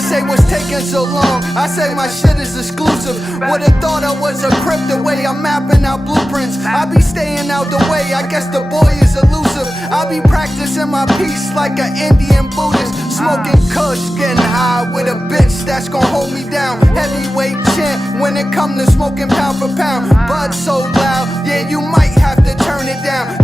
say what's taking so long? I say my shit is exclusive. Would've thought I was a crip the way I'm mapping out blueprints. I be staying out the way, I guess the boy is elusive. I be practicing my peace like an Indian Buddhist. Smoking kush, getting high with a bitch that's gon' hold me down. Heavyweight champ when it come to smoking pound for pound. Bud so loud, yeah, you might have to turn it down.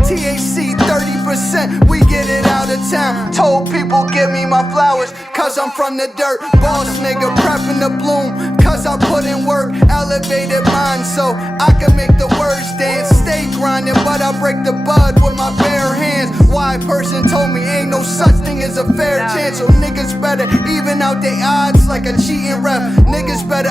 THC 30%, we get it out of town. Told people give me my flowers, cause I'm from the dirt. Boss nigga prepping to bloom, cause I put in work. Elevated mind so I can make the words dance. Stay grinding, but I break the bud with my bare hands. Why person told me ain't no such thing as a fair chance. So niggas better even out their odds like a cheating rep. Niggas better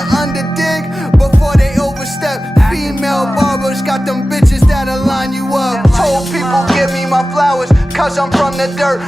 underdig before they overstep. Female barbers got them bitches that'll line you up. Told people give me my flowers, cause I'm from the dirt.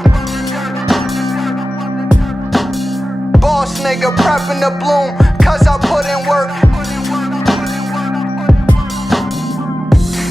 Boss nigga prepping to bloom, cause I put in work.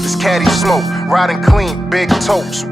It's caddy smoke, riding clean, big toast.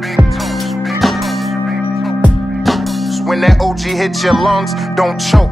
When that OG hits your lungs, don't choke.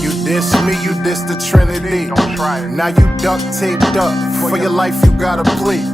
You diss me, you diss the Trinity. Now you duct taped up. For your life, you gotta plead.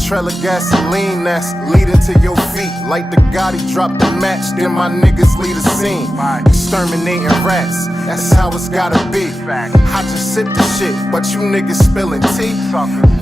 Trail of gasoline that's leading to your feet. Like the Gotti drop the match, then my niggas lead a scene. Exterminating rats, that's how it's gotta be. I just sip the shit, but you niggas spilling tea.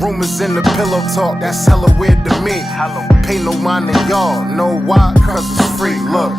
Rumors in the pillow talk, that's hella weird to me. Pay no mind to y'all, know why? Cause it's free. Look,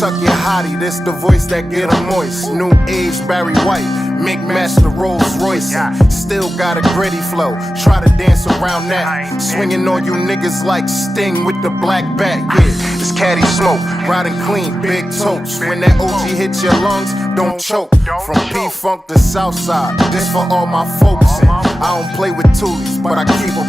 tuck your hottie, this the voice that get 'em moist. New age Barry White, make match the Rolls Royce. Still got a gritty flow, try to dance around that. Swinging on you niggas like Sting with the black bat. Yeah, it's caddy smoke, riding clean, big toast. When that OG hits your lungs, don't choke. From P-Funk to Southside, this for all my folks. And I don't play with toolies, but I keep a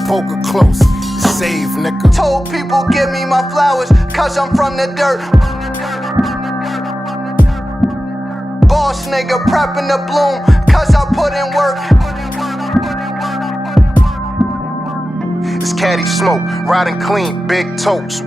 poker close. Save, nigga. Told people give me my flowers, cause I'm from the dirt. Boss nigga prepping to bloom, cause I put in work. It's caddy smoke, riding clean, big toast.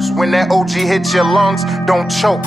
So when that OG hits your lungs, don't choke.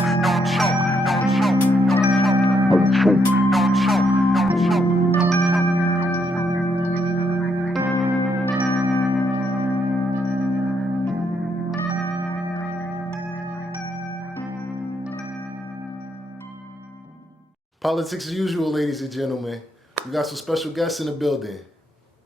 Politics as usual, ladies and gentlemen. We got some special guests in the building.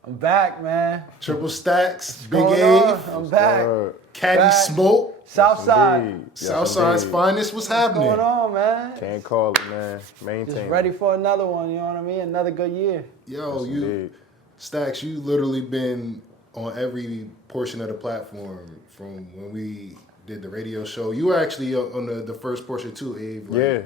I'm back, man. Triple Stacks, Big Going Ave, on? I'm back. Caddy Back. Smoke, Southside. Southside's finest. What's happening? What's going on, man? Can't call it, man. Maintain. Just ready for another one, you know what I mean? Another good year. Yo, Yes, indeed. Stacks, you literally been on every portion of the platform from when we did the radio show. You were actually on the first portion too, Ave. Like, Yeah.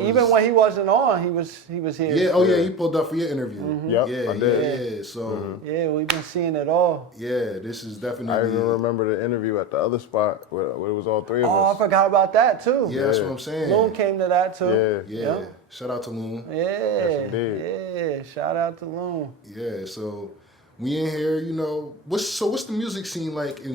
Even when he wasn't on, he was here. Yeah, oh yeah, he pulled up for your interview. Yep, Yeah, I did. yeah. So Yeah, we've been seeing it all. yeah, this is I definitely. even remember the interview at the other spot where it was all three of Oh, I us. forgot about that too. Yeah, that's what I'm saying. Loon came to that too. Yeah. Yeah. Shout out to Loon. Yeah. indeed. Yeah. Shout out to Loon. Yeah, so we in here, you know. What's the music scene like in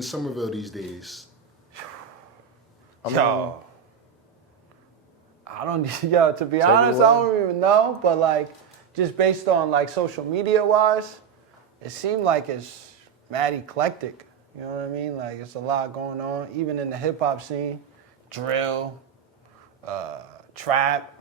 Somerville these days? Yo. I don't, yo, to be honest, I don't even know, but like, just based on like social media wise, it seemed like it's mad eclectic. You know what I mean? Like, it's a lot going on, even in the hip hop scene, drill, trap,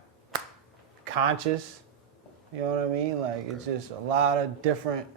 conscious. You know what I mean? Like, it's just a lot of different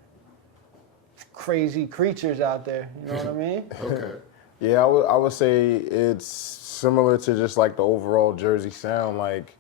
crazy creatures out there. You know what I mean? Okay. Yeah, I would say it's similar to just like the overall Jersey sound. Like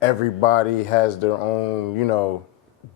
everybody has their own, you know,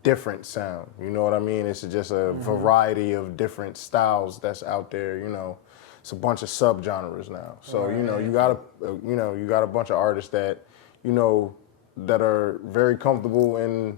different sound. You know what I mean? It's just a variety of different styles that's out there. You know, it's a bunch of subgenres now. So you know, you got a bunch of artists that, you know, that are very comfortable in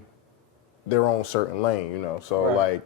their own certain lane. You know, so like.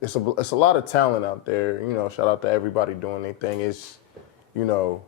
It's a lot of talent out there, you know. Shout out to everybody doing their thing. It's, you know,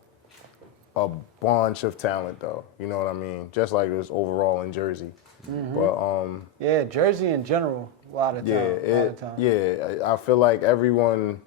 a bunch of talent though. You know what I mean? Just like this overall in Jersey. But Yeah, Jersey in general, a lot of talent. I feel like everyone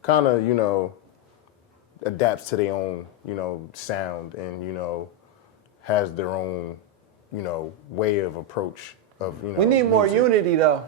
kind of, you know, adapts to their own, you know, sound and, you know, has their own, you know, way of approach of, you know. We need more music. unity though.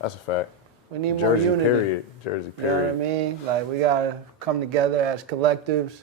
That's a fact. We need Jersey, more unity. period. Jersey, You know what I period. mean? Like we gotta come together as collectives,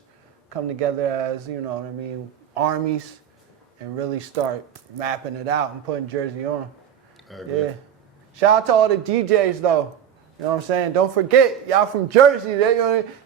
come together as, you know what I mean, armies, and really start mapping it out and putting Jersey on. I agree. Yeah. Shout out to all the DJs though. You know what I'm saying? Don't forget, y'all from Jersey.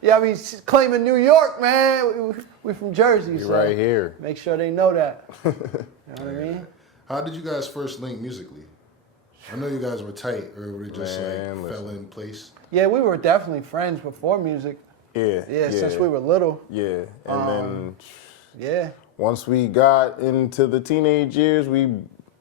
Y'all be claiming New York, man. We from Jersey. You're so right here. Make sure they know that. You know what I mean? How did you guys first link musically? I know you guys were tight, or it just Man, like listen. fell in place. Yeah, we were definitely friends before music. Yeah. Yeah, since we were little. Yeah. And then Yeah. once we got into the teenage years, we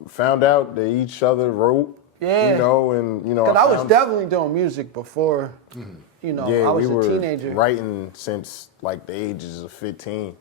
found out that each other wrote. Yeah. You know, and you know. Because I was found- definitely doing music before, you know, Yeah, I was we a were teenager. writing since like the ages of 15.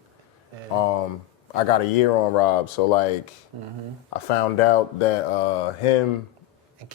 I got a year on Rob, so like I found out that him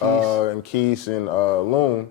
and Keith and Loon,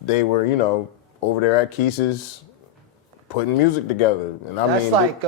they were, you know, over there at Keith's putting music together. And I That's mean, like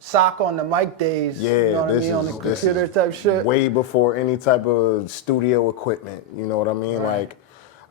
sock on the mic days. yeah, You know what I this mean? On the is computer type shit. way before any type of studio equipment. You know what I mean? Right. Like,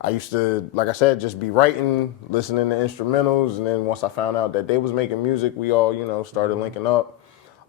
I used to, like I said, just be writing, listening to instrumentals, and then once I found out that they was making music, we all, you know, started linking up.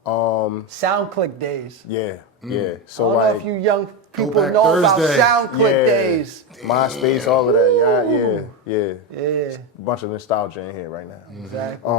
SoundClick days. Yeah, yeah. So I don't like, know if you young people Throwback know Thursday. about SoundClick yeah, days. MySpace, all of that. Yeah. Yeah, A bunch of nostalgia in here right now. exactly.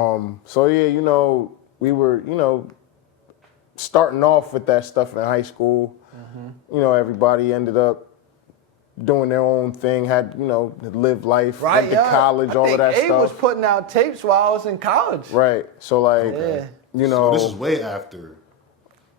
So yeah, you know, we were, you know, starting off with that stuff in high school. You know, everybody ended up doing their own thing, had, you know, lived life, Right, went to yeah. college, all of that A was stuff. putting out tapes while I was in college. Right. So like, Yeah. you know, So this is way after.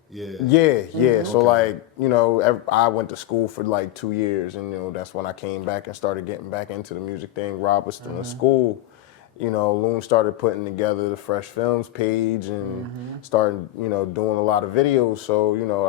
Yeah. yeah. So like, you know, I went to school for like 2 years, and you know, that's when I came back and started getting back into the music thing. Rob was still in school. You know, Loon started putting together the Fresh Films page and started, you know, doing a lot of videos. So, you know,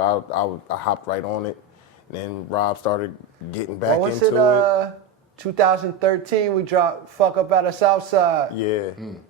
I hopped right on it. And then Rob started getting back What was into it? 2013, we dropped "Fuck Up at the South Side." Yeah. And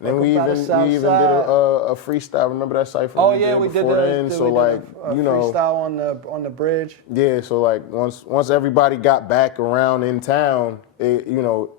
then Fuck we Up by even the South did Side. a freestyle. Remember that cipher? Oh yeah, we did before then? So like, a you know, freestyle on the bridge. yeah. So like, once everybody got back around in town, it, you know,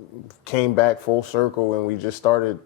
came back full circle, and we just started,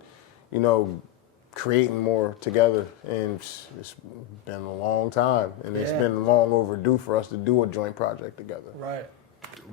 you know, creating more together. And it's been a long time, and it's Yeah. been long overdue for us to do a joint project together. Right.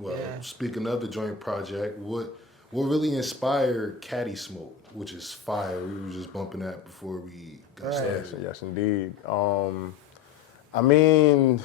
Well, Yeah. speaking of the joint project, what really inspired Caddy Smoke, which is fire. We were just bumping that before we got Right. started. Yes, indeed. I mean,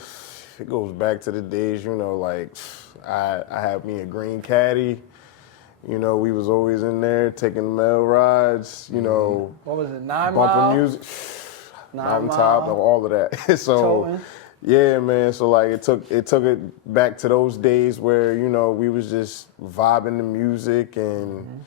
it goes back to the days, you know, like I had me a green caddy. You know, we was always in there taking mail rides, you know, What was it? 9 bumping Mile. music, 9 mountaintop, Mile. all of that. So, Toting. yeah, man. So like, it took it back to those days where, you know, we was just vibing to music, and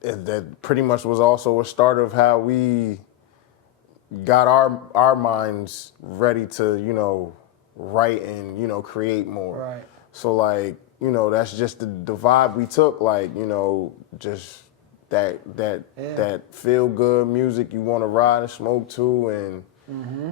that pretty much was also a start of how we got our minds ready to, you know, write and, you know, create more. Right. So like, you know, that's just the vibe we took, like, you know, just that feel good music you want to ride and smoke to. And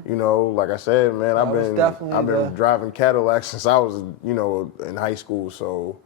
you know, like I said, man, I've was been definitely driving Cadillacs since I was, you know, in high school. So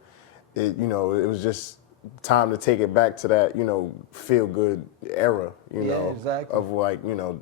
it, you know, it was just time to take it back to that, you know, feel good era, you Yeah, know, exactly. of like, you know,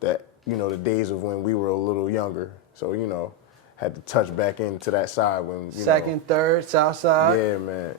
that, you know, the days of when we were a little younger. So, you know, had to touch back into that side when, you Second, third, South Side. know. Yeah, man.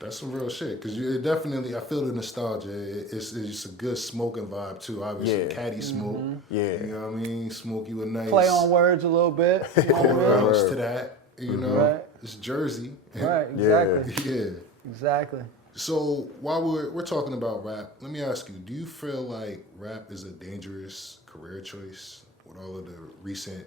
That's some real shit, because it definitely, I feel the nostalgia. It's a good smoking vibe too. Obviously, Yeah. Caddy Smoke. Yeah. You know what I mean? Smoke you a nice Play on words a little bit. You know what I mean? bounce to that. You know, Right. it's Jersey. Right. Exactly. Yeah. Exactly. So while we're talking about rap, let me ask you: do you feel like rap is a dangerous career choice with all of the recent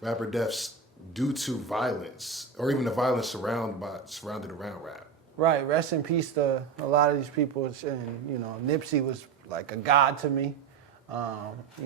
rapper deaths due to violence, or even the violence surrounded around rap? Right. Rest in peace to a lot of these people. And, you know, Nipsey was like a god to me. You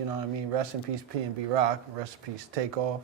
know what I mean? Rest in peace, P.A.U Rock. Rest in peace, Takeoff.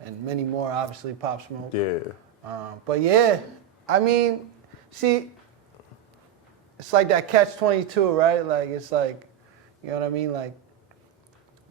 And many more, obviously, Pop Smoke. Yeah. But yeah, I mean, see, it's like that catch-22, right? Like, it's like, you know what I mean? Like,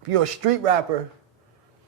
if you're a street rapper,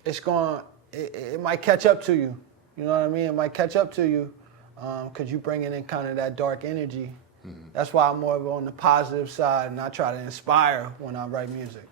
it might catch up to you. You know what I mean? It might catch up to you because you're bringing in kind of that dark energy. That's why I'm more of on the positive side, and I try to inspire when I write music.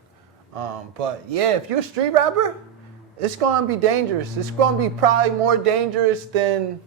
But yeah, if you're a street rapper, it's gonna be dangerous. It's gonna be probably more dangerous than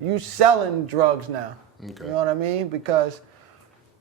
you selling drugs now. Okay. You know what I mean? Because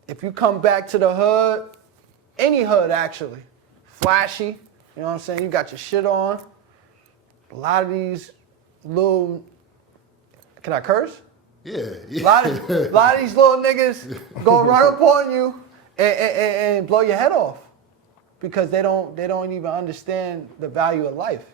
if you come back to the hood, any hood actually, flashy, you know what I'm saying? You got your shit on. A lot of these little, can I curse? Yeah. A lot of these little niggas go run up on you and blow your head off because they don't even understand the value of life.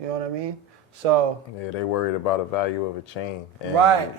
You know what I mean? So Yeah, they worried about the value of a chain. And right.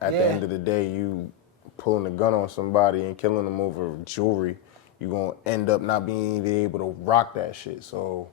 At the end of the day, you pulling a gun on somebody and killing them over jewelry, you're gonna end up not being able to rock that shit. So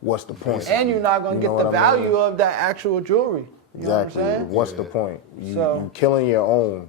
what's the point? And you're not gonna get the value of that actual jewelry. You Exactly. know what I'm saying? What's the point? You So- killing your own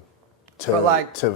But like- to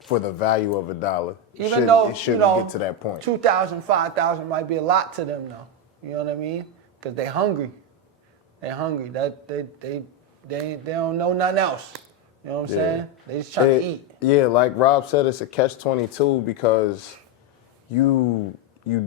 for the value of $1. Even though, it shouldn't get to that point. 2,000, 5,000 might be a lot to them though. You know what I mean? Because they hungry. They hungry. They don't know nothing else. You know what I'm saying? They just trying to eat. Yeah, like Rob said, it's a catch-22 because you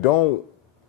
don't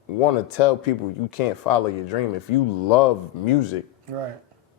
want to tell people you can't follow your dream. If you love music, Right.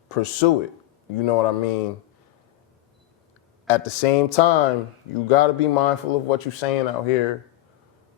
pursue it. You know what I mean? At the same time, you got to be mindful of what you're saying out here.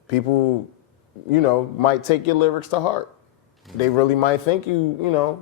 People, might take your lyrics to heart. They really might think you,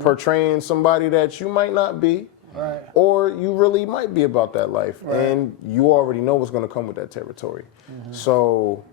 portraying somebody that you might not be. Right. Or you really might be about that life. Right. And you already know what's going to come with that territory. So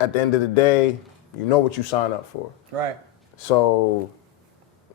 at the end of the day, you know what you sign up for. Right. So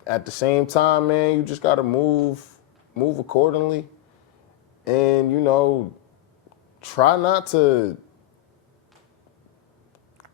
at the same time, man, you just got to move accordingly. And, try not to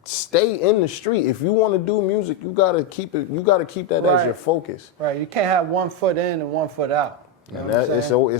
stay in the street. If you want to do music, you gotta keep it. You gotta keep that as your focus. Right. You can't have one foot in and one foot out. You know And what I'm that saying?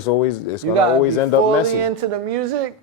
it's gonna always end up messy. Fully into the music,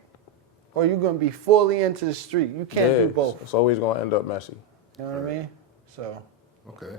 or you're gonna be fully into the street. You can't do both. It's always gonna end up messy. You know what I mean? So. Okay.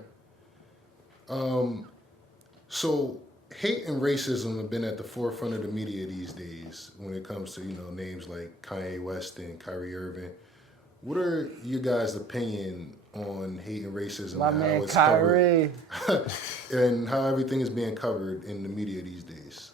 So hate and racism have been at the forefront of the media these days when it comes to names like Kanye West and Kyrie Irving. What are you guys' opinion on hate and racism My and how man it's Kyrie. covered and how everything is being covered in the media these days?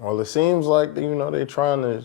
Well, it seems like they're trying to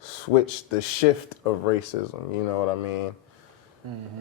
switch the shift of racism. You know what I mean?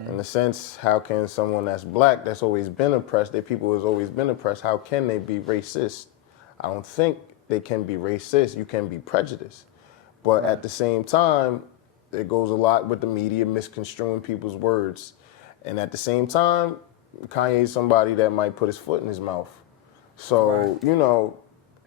In the sense, how can someone that's black, that's always been oppressed, their people has always been oppressed, how can they be racist? I don't think they can be racist. You can be prejudiced. But at the same time, it goes a lot with the media misconstruing people's words. And at the same time, Kanye's somebody that might put his foot in his mouth. So,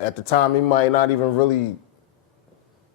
at the time, he might not even really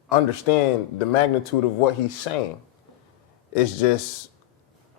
understand the magnitude of what he's saying. It's just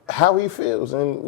how he feels. And,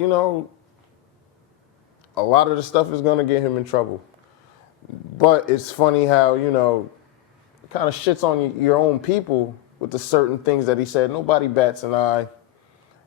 a lot of the stuff is going to get him in trouble. But it's funny how, kind of shits on your own people with the certain things that he said. Nobody bats an eye.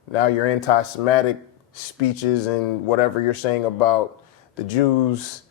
Now your anti-Semitic speeches and whatever you're saying about the Jews,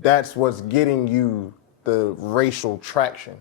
that's what's getting you the racial traction.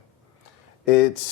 Like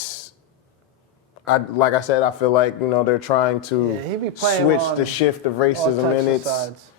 I said, I feel like, they're trying to he be playing switch on the shift of all racism, types and of it's sides.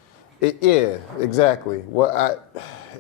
yeah, exactly.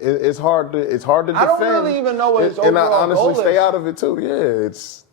It's hard to defend. I don't really even know what his and I overall honestly goal stay is. out of it too. Yeah,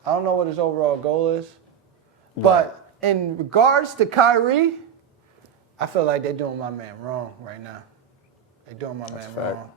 I don't know what his overall goal is. But in regards to Kyrie, I feel like they're doing my man wrong right now. They're doing my man wrong.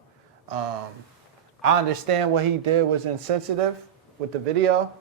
I understand what he did was insensitive with the video.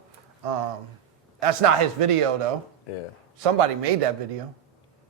That's not his video though. Yeah. Somebody made that video.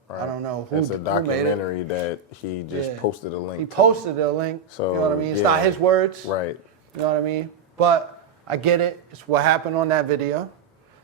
Right. I don't know who, It's a who made it. documentary that he just posted a link He to. posted a link. So, you know what I mean? It's not his words. Right. You know what I mean? But I get it. It's what happened on that video.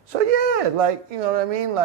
So yeah, you know what I mean?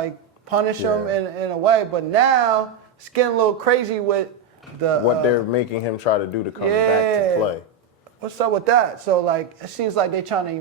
Punish him in a way. But now it's getting a little crazy with what they're making him try to do to come back to play. what's up with that? So like, it seems like they're trying to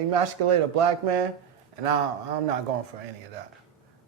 emasculate a black man, and I'm not going for any of that.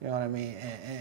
You know what I mean?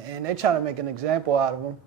And they're trying to make an example out of him.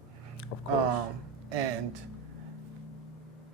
Of course. And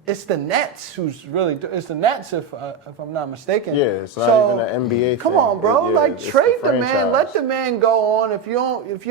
it's the Nets it's the Nets if I'm not mistaken. Yeah, it's not even an NBA Come thing. on, bro. Yeah, like it's trade the man, franchise. let the man go on. If you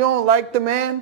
don't like the man,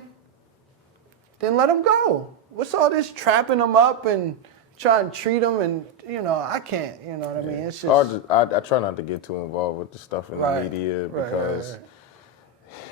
then let him go. What's all this trapping him up and trying to treat him and I can't. You know what I mean? It's just I try not to get too involved with the stuff in Right, the media right, because right.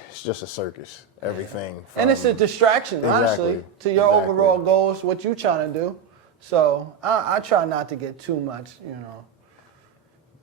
it's just a circus. Everything. And it's a distraction, honestly, Exactly, to your exactly. overall goals, what you trying to do. So I try not to get too much,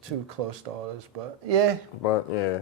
too close to all this. But yeah,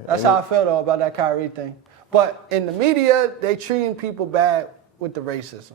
That's how I feel though about that Kyrie thing. But in the media, they treating people bad with the racism.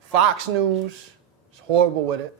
Fox News is horrible with it.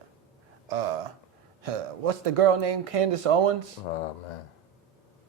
What's the girl named Candace Owens? Oh man.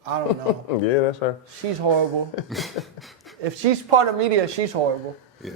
I don't know. Yeah, that's her. She's horrible. If she's part of media, she's horrible. Yeah.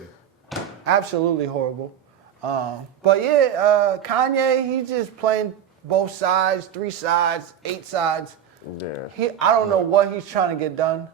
Absolutely horrible. But yeah, Kanye, he's just playing both sides, 3 sides, 8 sides. Yeah. I don't know what he's trying to get done.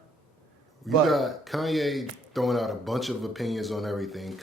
You But- got Kanye throwing out a bunch of opinions on everything.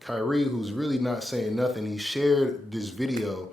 Kyrie, who's really not saying nothing, he shared this video,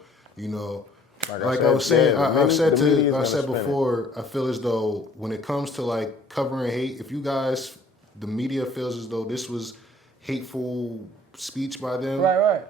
Like I was saying, I've said before, I feel as though when it comes to like covering hate, if you guys, the media feels as though this was hateful speech by them, Right.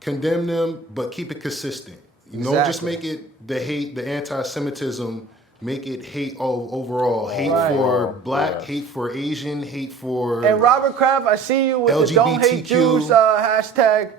condemn them, but keep it consistent. Don't just make it the hate, the anti-Semitism, make it hate overall. Hate for black, hate for Asian, hate for... And Robert Kraft, I see you with the Don't Hate LGBTQ. Jews hashtag.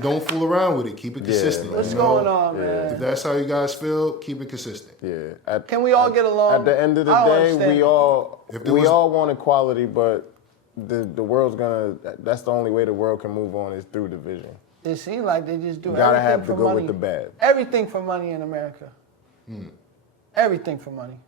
Don't fool around with it. Keep it consistent. What's going on, man? If that's how you guys feel, keep it consistent. Yeah. Can we all get along? At the end of the I don't day, understand. we all want equality, but the world's that's the only way the world can move on is through division. It seems like they just do You gotta everything have to for go money. with the bad. Everything for money in America. Everything for money.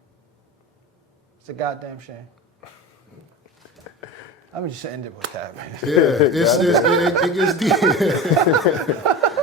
It's a goddamn shame. I'm just end it with that, man. Yeah, it gets deep.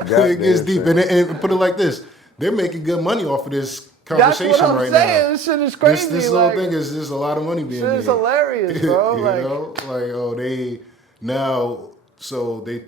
It gets deep. And put it like this: they're making good money off of this conversation That's what I'm right saying. now. This shit is crazy. This whole thing is just a lot of money being Shit made. is hilarious, bro.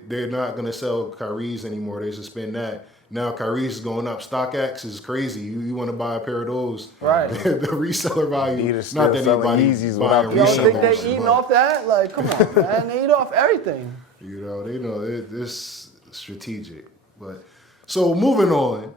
They're not gonna sell Kyrie's anymore. They suspend that. Now Kyrie's is going up. StockX is crazy. You want to buy a pair of those? Right. The reseller value. Adidas Not that still selling anybody's Yeezys buying without You don't think resellers. they eating but, off that? Like, come on, man. They eat off everything. they know it's strategic. But so moving on,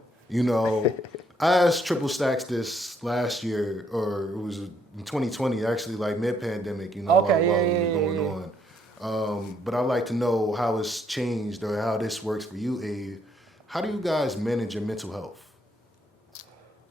I asked Triple Stacks this last year, or it was in 2020, actually, like mid-pandemic. While it was going on. But I'd like to know how it's changed or how this works for you, Abe. How do you guys manage your mental health?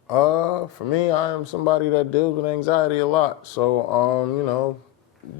For me, I am somebody that deals with anxiety a lot. So,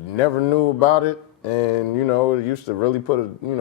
never knew about it. And, it used to really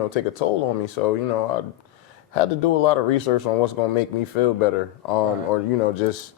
take a toll on me. So, I had to do a lot of research on what's going to make me feel better. Or, just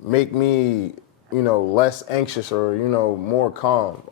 make me, less anxious or, more calm.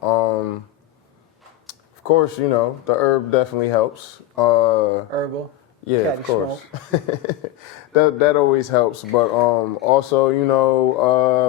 Of course, the herb definitely helps. Herbal. Yeah, Caddy of course. smoke. that always helps. But also,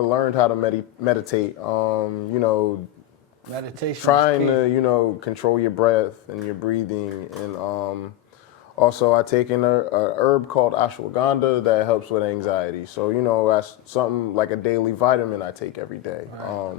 learned how to meditate. Meditation. Trying to, control your breath and your breathing. And also, I take in a herb called ashwagandha that helps with anxiety. So, that's something like a daily vitamin I take every day. Right.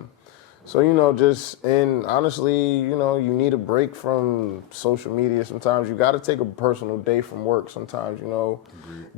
And honestly, you need a break from social media sometimes. You got to take a personal day from work sometimes,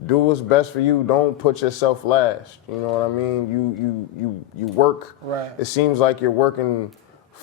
Do what's best for you. Don't put yourself last. You know what I mean? You work. Right. It seems like you're working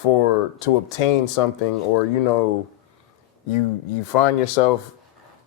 to obtain something, or, you find yourself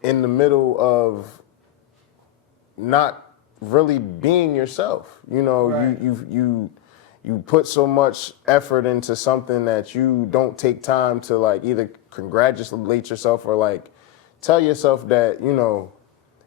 in the middle of not really being yourself. Right. You put so much effort into something that you don't take time to like either congratulate yourself or like tell yourself that,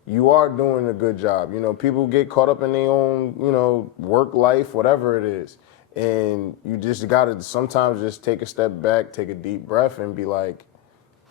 you are doing a good job. People get caught up in their own, work life, whatever it is. And you just gotta sometimes just take a step back, take a deep breath and be like,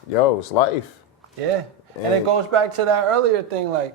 yo, it's life. Yeah. And it goes back to that earlier thing, like,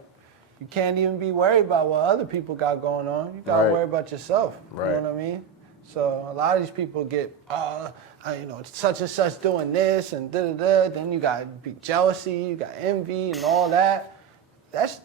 you can't even be worried about what other people got going on. You gotta worry about yourself. Right. You know what I mean? So a lot of these people get, such and such doing this and da-da-da. Then you got big jealousy, you got envy and all that. That's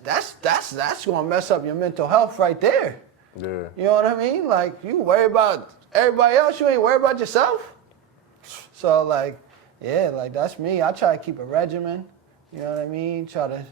gonna mess up your mental health right there. Yeah. You know what I mean? Like, you worry about everybody else, you ain't worry about yourself. So like, yeah, like that's me. I try to keep a regimen. You know what I mean? Try to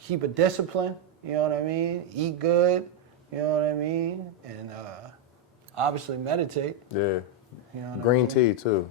keep a discipline. You know what I mean? Eat good. You know what I mean? And obviously meditate. Yeah. You know what Green I mean? tea too.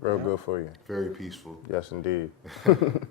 Real good for you. Very peaceful. Yes, indeed.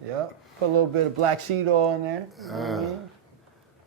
Yep. Put a little bit of black seed oil in there. You know what I mean?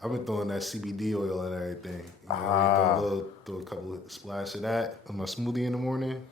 I've been throwing that CBD oil and everything. You know, throw a couple of splash of that in my smoothie in the morning.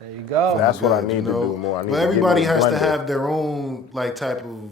There you go. That's what I Good, need to do more. I need but to get everybody more has to blended. have their own like type of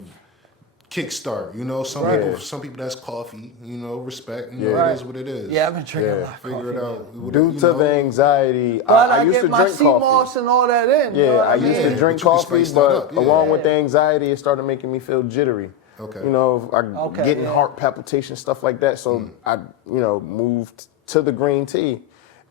kickstart. You know, some people that's coffee. You know, respect. You know, it is what it is. Yeah, I've been drinking a lot of Figure it coffee. out. Due to the anxiety, But I I used get to my drink sea moss coffee. and all that in. Yeah, you know what I used to mean? drink But you can coffee, spice that but up, yeah. along with the anxiety, it started making me feel jittery. Okay. You know, getting heart palpitations, stuff like that. So I, moved to the green tea,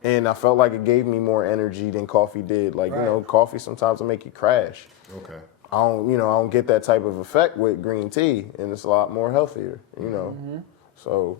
and I felt like it gave me more energy than coffee did. Like, coffee sometimes will make you crash. Okay. I don't get that type of effect with green tea, and it's a lot more healthier, you know. So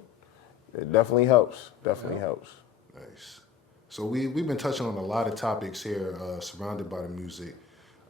it definitely helps. Definitely helps. Nice. So we've been touching on a lot of topics here surrounded by the music.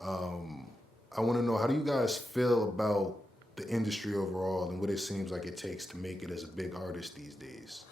I want to know, how do you guys feel about the industry overall and what it seems like it takes to make it as a big artist these days?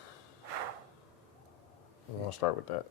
You want to start with that?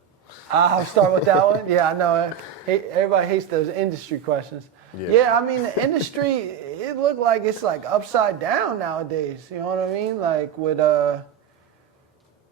I'll start with that one. Yeah, I know. Everybody hates those industry questions. Yeah, I mean, the industry, it look like it's like upside down nowadays. You know what I mean? Like with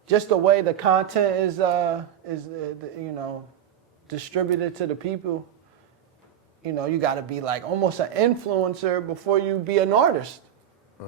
just the way the content is distributed to the people. You know, you got to be like almost an influencer before you be an artist. You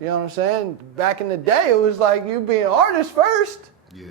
know what I'm saying? Back in the day, it was like you be an artist first. Yeah.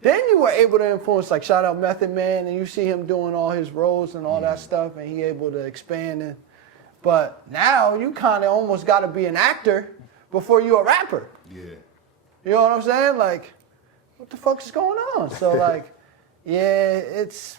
Then you were able to influence, like shout out Method Man, and you see him doing all his roles and all that stuff, and he able to expand. But now you kind of almost got to be an actor before you a rapper. Yeah. You know what I'm saying? Like, what the fuck is going on? So like, yeah, it's,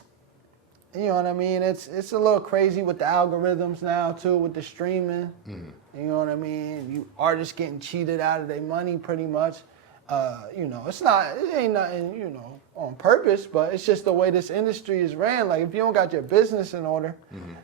you know what I mean? It's a little crazy with the algorithms now too, with the streaming. You know what I mean? You artists getting cheated out of their money pretty much. It ain't nothing, on purpose, but it's just the way this industry is ran. Like, if you don't got your business in order,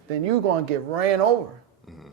then you're going to get ran over.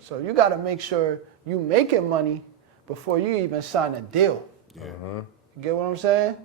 So you got to make sure you making money before you even sign a deal. Yeah. You get what I'm saying?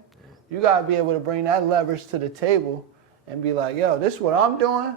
You got to be able to bring that leverage to the table and be like, yo, this is what I'm doing.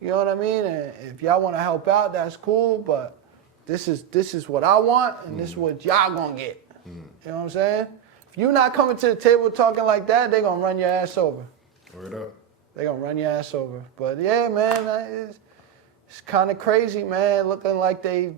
You know what I mean? And if y'all want to help out, that's cool, but this is what I want, and this is what y'all going to get. You know what I'm saying? If you're not coming to the table talking like that, they're going to run your ass over. Word up. They're going to run your ass over. But yeah, man, it's kind of crazy, man. Looking like they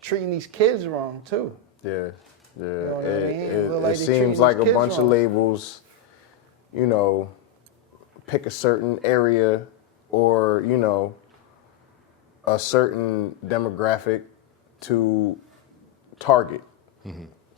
treating these kids wrong, too. Yeah. You know what I mean? It Look like they treating seems like these a kids bunch of wrong. labels, pick a certain area or, a certain demographic to target.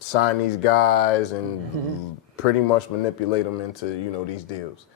Sign these guys and pretty much manipulate them into, these deals.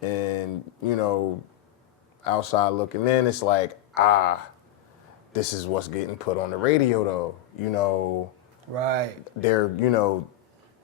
And, outside looking in, it's like, this is what's getting put on the radio though, Right. they're,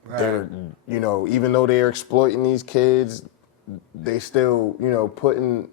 they're, even though they're exploiting these kids, they still, putting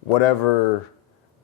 whatever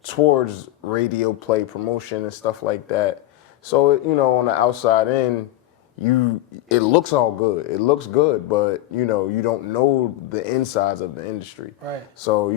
towards radio play promotion and stuff like that. So, on the outside end, it looks all good. It looks good, but, you don't know the insides of the industry. Right. So,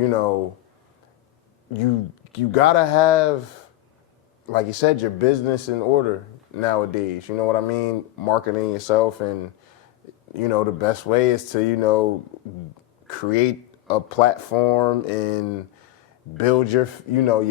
you gotta have, like you said, your business in order nowadays. You know what I mean? Marketing yourself, and, the best way is to, create a platform and build your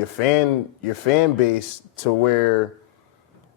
fan base to where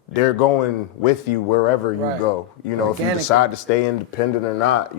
they're going with you wherever you go. If you decide to stay independent or not,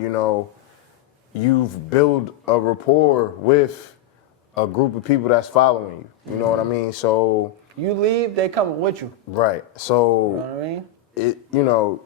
you've built a rapport with a group of people that's following you. You know what I mean? So You leave, they coming with you. right. You So know what I mean? it, you know,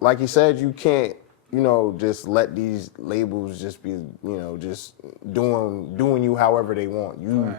like you said, you can't, you know, just let these labels just be, you know, just doing you however they want. You, Right.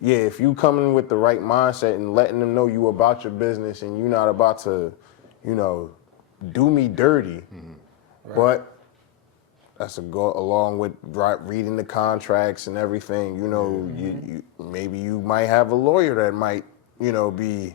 yeah, if you coming with the right mindset and letting them know you about your business and you're not about to, you know, do me dirty, but that's along with reading the contracts and everything. You know, you maybe you might have a lawyer that might, you know, be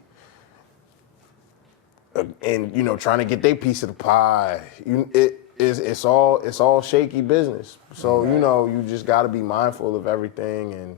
and you know trying to get their piece of the pie. It's all shaky business. So you know you just got to be mindful of everything, and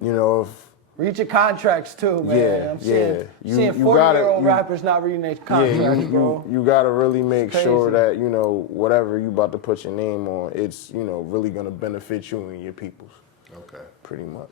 you know if Read your contracts too, man. Yeah, I'm seeing yeah. seeing You 40-year-old gotta- rappers not reading their contracts, bro. you got to really make It's sure crazy. that you know whatever you about to put your name on, it's you know really gonna benefit you and your peoples. Okay, Pretty much.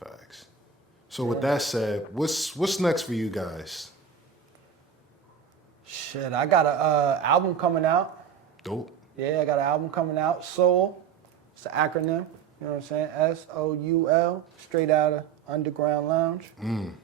facts. So with that said, what's next for you guys? Shit, I got a album coming out. Dope. Yeah, I got an album coming out. Soul. It's an acronym. You know what I'm saying? SOUL. Straight out of Underground Lounge.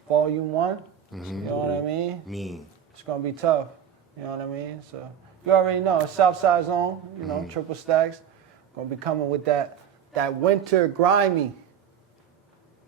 Volume 1. You know what I mean? Me. It's gonna be tough. You know what I mean? So you already know, it's Southside Zone, you know, triple stacks. Gonna be coming with that winter grimy.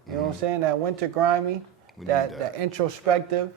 You know what I'm saying? That winter grimy, We need that that. introspective,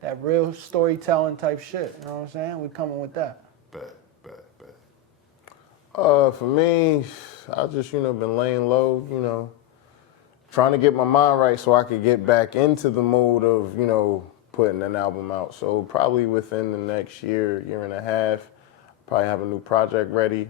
that real storytelling type shit. You know what I'm saying? We coming with that. Bet. For me, I just, you know, been laying low, you know, trying to get my mind right so I could get back into the mode of, you know, putting an album out. So probably within the next year and a half, probably have a new project ready.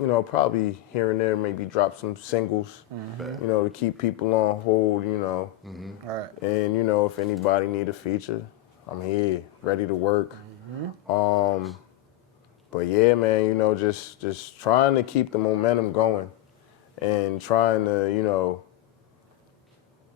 You know, probably here and there, maybe drop some singles, you know, to keep people on hold, you know. All right. And, you know, if anybody need a feature, I'm here, ready to work. But yeah, man, you know, just trying to keep the momentum going and trying to, you know,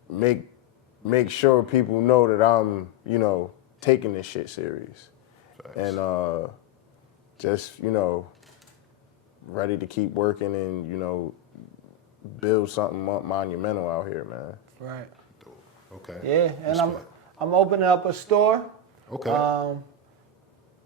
make sure people know that I'm, you know, taking this shit serious. Facts. And just, you know, ready to keep working and, you know, build something monumental out here, man. Right. Okay. Yeah, and Respect. I'm opening up a store. Okay.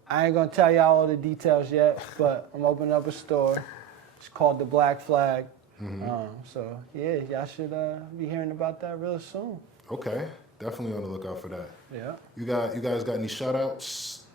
I ain't gonna tell y'all all the details yet, but I'm opening up a store. It's called the Black Flag. So yeah, y'all should be hearing about that real soon. Okay. Definitely on the lookout for that. Yeah. You guys got any shout outs?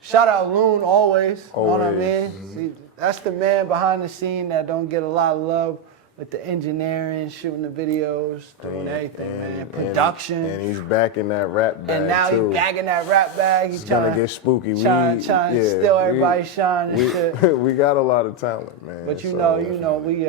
Shout out Loon always. You know what I Always. mean? See, that's the man behind the scene that don't get a lot of love with the engineering, shooting the videos, doing everything, man. Production. And he's back in that rap bag And now too. he's back in that rap bag. He's It's trying gonna to get spooky. trying to steal everybody's shine and shit. We got a lot of talent, man. But you so- know, we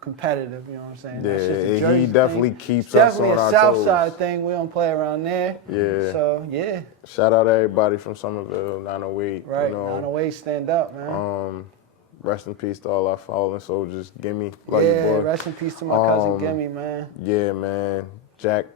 competitive. You know what I'm saying? That's just a Yeah, he Jersey definitely thing. keeps It's us definitely on a our South toes. Side thing. We don't play around there. Yeah. So yeah, Shout out to everybody from Somerville, 908. right. You know, 908, stand up, man. rest in peace to all our fallen soldiers. Gimme, love you, Yeah, boy. rest in peace to my cousin Gimme, man. Yeah, man. Jack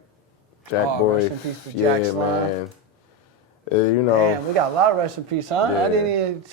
Oh, boy. rest in peace to yeah, Jack Slime. man. You know. Damn, we got a lot of rest in peace, huh? Yeah. I didn't even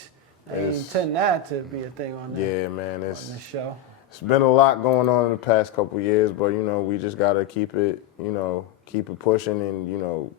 It's- intend that to be a thing on Yeah, man. on this show. It's been a lot going on in the past couple years, but you know, we just gotta keep it, you know, keep it pushing and, you know,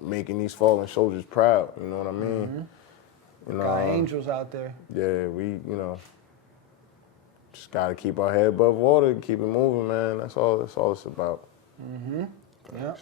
making these fallen soldiers proud. You know what I mean? You know, Got angels out there. yeah, we, you know, just gotta keep our head above water and keep it moving, man. That's all it's about. Yep.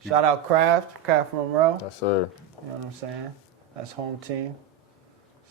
Shout out Kraft Monroe. Yes, sir. You know what I'm saying? That's home team.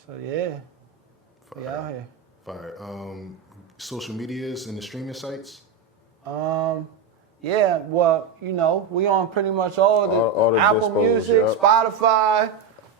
So yeah, we out here. Fire. Social medias and the streaming sites? Yeah, well, you know, we on pretty much all the Apple dispos, Music, yep. Spotify,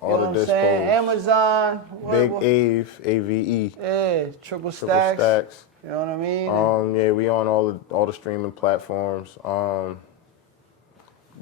All you know the what I'm saying? dispos. Amazon. Big what- Ave, AVE. Yeah, triple Triple stacks. stacks. You know what I mean? Yeah, we on all the streaming platforms.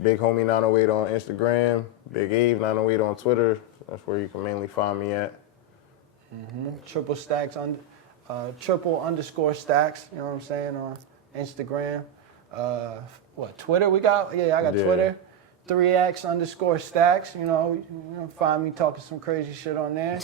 Big Homie 908 on Instagram, Big Ave 908 on Twitter. That's where you can mainly find me at. Triple stacks, triple underscore stacks, you know what I'm saying, on Instagram. Twitter we got? Yeah, I got Yeah. Twitter. 3x underscore stacks, you know, find me talking some crazy shit on there.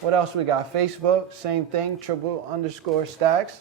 What else we got? Facebook, same thing, _stacks.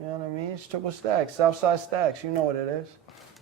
You know what I mean? It's triple stacks, Southside Stacks. You know what it is.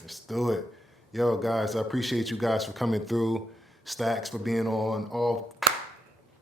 Let's do it. Yo, guys, I appreciate you guys for coming through. Stacks for being on all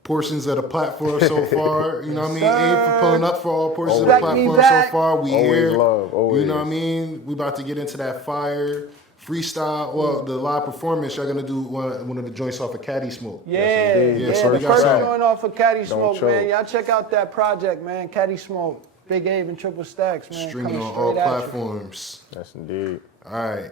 portions of the platform so far. You know what I mean? Abe for pulling up for all portions of the Always. platform Back me so far. We Always here. love, always. You know what I mean? We about to get into that fire. Freestyle, well, the live performance, y'all gonna do one of the joints off of Caddy Smoke. Yeah, indeed. yeah. So we The got first some- joint off of Caddy Smoke, choke. man. Y'all check out that project, man. Caddy Smoke, Big Ave and Triple Stacks, man. Streaming Coming on all straight at you. platforms. Yes, indeed. All right.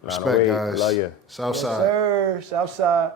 Respect, 908, guys. love ya. Yes, Southside. sir. Southside.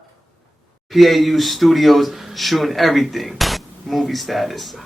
P.A.U Studios, shooting everything. Movie status.